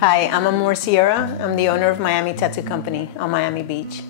Hi, I'm Amor Sierra. I'm the owner of Miami Tattoo Company on Miami Beach.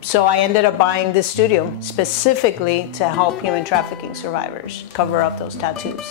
So I ended up buying this studio specifically to help human trafficking survivors cover up those tattoos.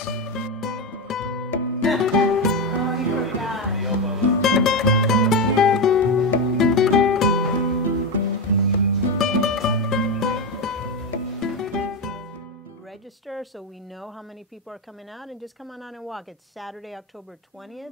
Register so we know how many people are coming out, and just come on out and walk. It's Saturday, October 20th.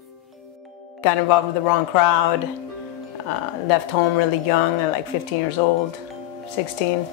Got involved with the wrong crowd, left home really young, at like 15 years old, 16.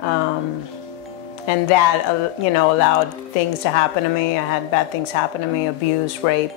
And that, allowed things to happen to me. I had bad things happen to me: abuse, rape,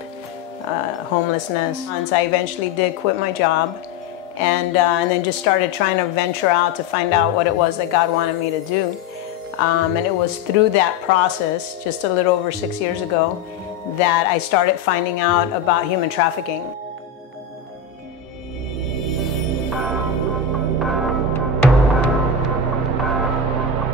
homelessness. And so I eventually did quit my job, and then just started trying to venture out to find out what it was that God wanted me to do. And it was through that process, just a little over 6 years ago, that I started finding out about human trafficking.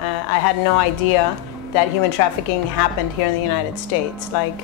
I had no idea that human trafficking happened here in the United States. Like,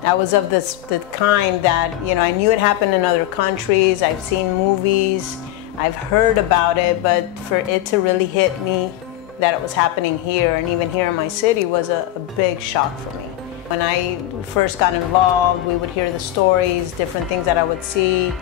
I was of the kind that, I knew it happened in other countries. I've seen movies, I've heard about it, but for it to really hit me that it was happening here, and even here in my city, was a big shock for me. When I first got involved, we would hear the stories, different things that I would see.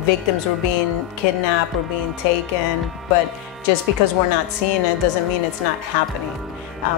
Victims were being kidnapped or being taken, but just because we're not seeing it doesn't mean it's not happening.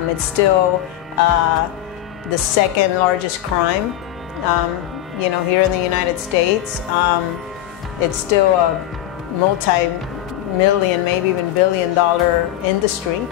It's still the second largest crime, here in the United States. It's still a multi-million, maybe even billion-dollar industry.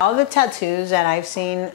All the tattoos that I've seen,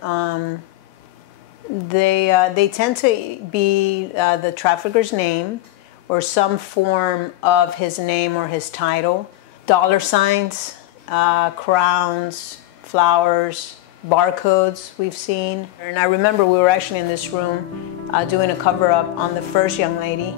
they tend to be the trafficker's name or some form of his name or his title. Dollar signs, crowns, flowers, barcodes we've seen. And I remember we were actually in this room doing a cover-up on the first young lady,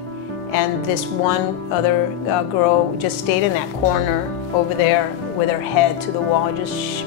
and this one other girl just stayed in that corner over there with her head to the wall, just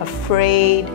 afraid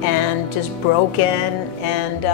and just broken, and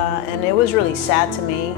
it was really sad to me.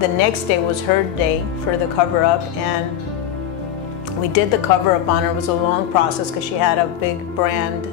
The next day was her day for the cover-up, and we did the cover-up on her. It was a long process because she had a big brand,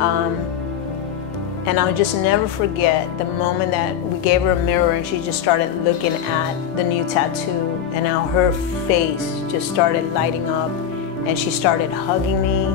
and I'll just never forget the moment that we gave her a mirror and she just started looking at the new tattoo, and how her face just started lighting up, and she started hugging me.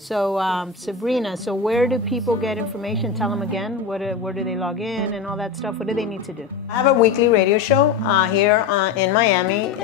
So Sabrina, so where do people get information? Tell them again, where do they log in and all that stuff? What do they need to do? I have a weekly radio show here in Miami,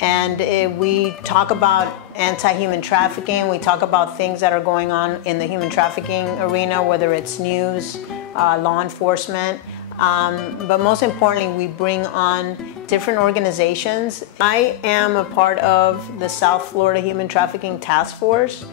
and we talk about anti-human trafficking. We talk about things that are going on in the human trafficking arena, whether it's news, law enforcement, but most importantly, we bring on different organizations. I am a part of the South Florida Human Trafficking Task Force,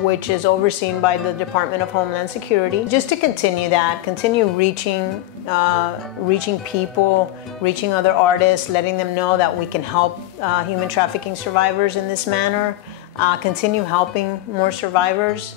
which is overseen by the Department of Homeland Security. Just to continue reaching people, reaching other artists, letting them know that we can help human trafficking survivors in this manner, continue helping more survivors.